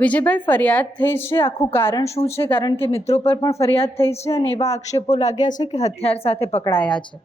વિજયભાઈ, ફરિયાદ થઈ છે, આખું કારણ શું છે? કારણ કે મિત્રો પર પણ ફરિયાદ થઈ છે અને એવા આક્ષેપો લાગ્યા છે કે હથિયાર સાથે પકડાયા છે.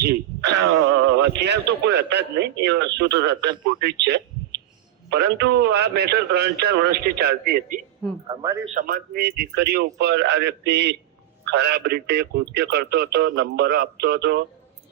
જી, હથિયાર તો કોઈ હતા જ નહીં, એ વસ્તુ તો અત્યારે ખોટી જ છે. પરંતુ આ મેટર 3-4 વર્ષથી ચાલતી હતી. અમારી સમાજની દીકરીઓ ઉપર આ વ્યક્તિ ખરાબ રીતે કૃત્ય કરતો હતો, નંબરો આપતો હતો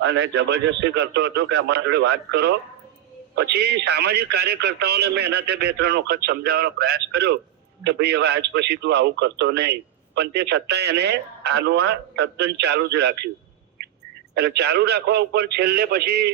અને જબરજસ્તી કરતો હતો કે અમારા જોડે વાત કરો. પછી સામાજિક કાર્યકર્તાઓને મેં એના 2-3 વખત સમજાવવાનો પ્રયાસ કર્યો કે ભાઈ હવે આજ પછી તું આવું કરતો નહીં, પણ તે છતાંય એને આનું આ તદ્દન ચાલુ જ રાખ્યું. એટલે ચાલુ રાખવા ઉપર છેલ્લે પછી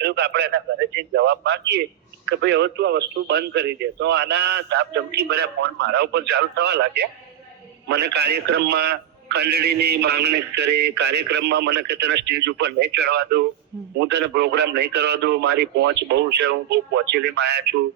આપણે એના ઘરે જઈને જવાબ માંગીએ કે ભાઈ હવે તું આ વસ્તુ બંધ કરી દે, તો આના ધાપ ધમકી ભર્યા ફોન મારા ઉપર ચાલુ થવા લાગ્યા. મને કાર્યક્રમમાં ખંડણીની માંગણી કરી, કાર્યક્રમમાં મને કે તને સ્ટેજ ઉપર નહીં ચડવા દઉં, હું તને પ્રોગ્રામ નહીં કરવા દઉં, મારી પહોંચ બહુ છે, હું બહુ પહોંચેલીમાં આવ્યા છું,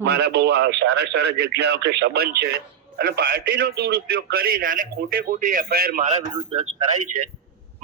મારા બહુ સારા જગ્યાઓ કે સંબંધ છે, અને પાર્ટીનો દુરુપયોગ કરીને આને ખોટી એફઆઈઆર મારા વિરુદ્ધ દર્જ કરાઈ છે.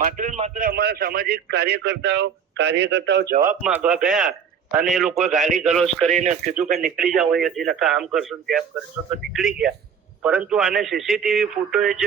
માત્ર ને માત્ર અમારા સામાજિક કાર્યકર્તાઓ જવાબ માંગવા ગયા અને એ લોકોએ ગાલી ગલોચ કરીને કીધું કે નીકળી જાઓ અહીંયાથી, નકા આમ કરશું તેમ કરશું, તો નીકળી ગયા. પરંતુ આને સીસીટીવી ફૂટેજ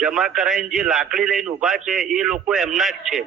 જમા કરાવીને જે લાકડી લઈને ઉભા છે એ લોકો એમના જ છે.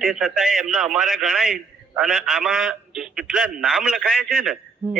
તે છતાંય એમના અમારા ગણાય અને આમાં જેટલા નામ લખાયા છે ને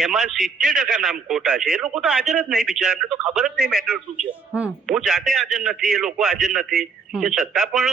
એમાં 70% નામ ખોટા છે. એ લોકો તો હાજર જ નહીં, બિચારા, એમને તો ખબર જ નહીં મેટર શું છે. હું જાતે હાજર નથી, એ લોકો હાજર નથી, એ છતાં પણ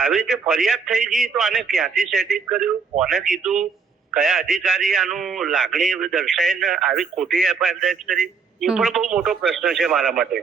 આવી રીતે ફરિયાદ થઈ ગઈ તો આને ક્યાંથી સેટિંગ કર્યું, કોને કીધું, કયા અધિકારી આનું લાગણી દર્શાવીને આવી ખોટી એફઆઈઆર દર્જ કરી, એ પણ બહુ મોટો પ્રશ્ન છે મારા માટે.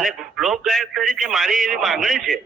અને લોક ગાયક તરીકે મારી એવી માંગણી છે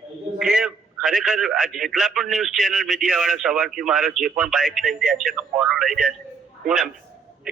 કે ખરેખર આ જેટલા પણ ન્યૂઝ ચેનલ મીડિયા વાળા સવારથી મારો જે પણ બાઇક લઈ રહ્યા છે કે ફોનો લઈ રહ્યા છે, હું એમ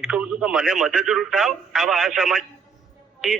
કહું છું કે મને મદદરૂપ થાવ. આવા આ સમાજ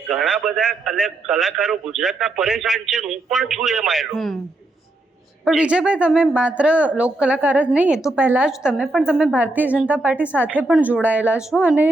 ઘણા બધા કલાકારો ગુજરાતના પરેશાન છે, હું પણ છું એ માયલો. પણ વિજયભાઈ, તમે માત્ર લોક કલાકાર જ નહીં, એ તો પહેલા જ તમે ભારતીય જનતા પાર્ટી સાથે પણ જોડાયેલા છો અને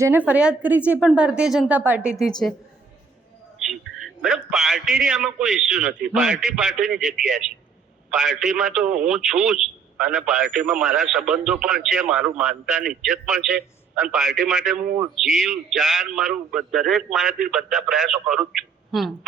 જેને ફરિયાદ કરી છે એ પણ ભારતીય જનતા પાર્ટીથી છે. મેડમ, પાર્ટીની આમાં કોઈ ઇસ્યુ નથી. પાર્ટીની જગ્યા છે. પાર્ટીમાં તો હું છું જ, અને પાર્ટીમાં મારા સંબંધો પણ છે, મારું માનતાની ઇજ્જત પણ છે, અને પાર્ટી માટે હું જીવ જાન મારું દરેક મારાથી બધા પ્રયાસો કરું જ છું.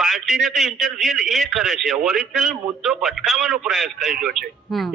પાર્ટીને તો ઇન્ટરફિયર એ કરે છે, ઓરિજિનલ મુદ્દો ભટકાવવાનો પ્રયાસ કર્યો છે.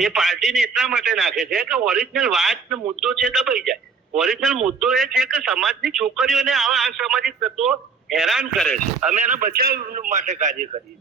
એ પાર્ટીને એટલા માટે નાખે છે કે ઓરિજિનલ વાત મુદ્દો છે દબાઈ જાય. ઓરિજિનલ મુદ્દો એ છે કે સમાજની છોકરીઓને આવા અસામાજિક તત્વો હેરાન કરે છે, અમે એના બચાવ માટે કાર્ય કરીએ.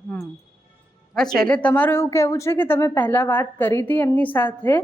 અચ્છા, એટલે તમારું એવું કહેવું છે કે તમે પહેલા વાત કરી હતી એમની સાથે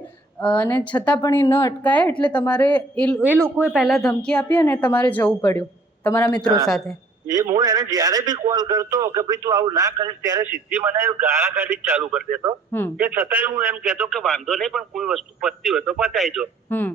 અને છતાં પણ એ ન અટકાય, એટલે તમારે એ લોકોએ પહેલા ધમકી આપી અને તમારે જવું પડ્યું તમારા મિત્રો સાથે. હું એને જયારે બી કોલ કરતો કે ભાઈ તું આવું ના કરીશ, ત્યારે સીધી મને ગાળા કાઢી ચાલુ કરી દેતો. તે છતાંય હું એમ કહેતો કે વાંધો નહીં, પણ કોઈ વસ્તુ પતતી હોય તો પતાવી દો.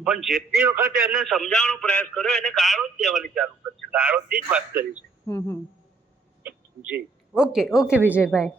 પણ જેટલી વખત એને સમજાવવાનો પ્રયાસ કર્યો એને ગાળો જ દેવાની ચાલુ કરી છે, ગાળોથી જ વાત કરી છે. જી, ઓકે વિજયભાઈ.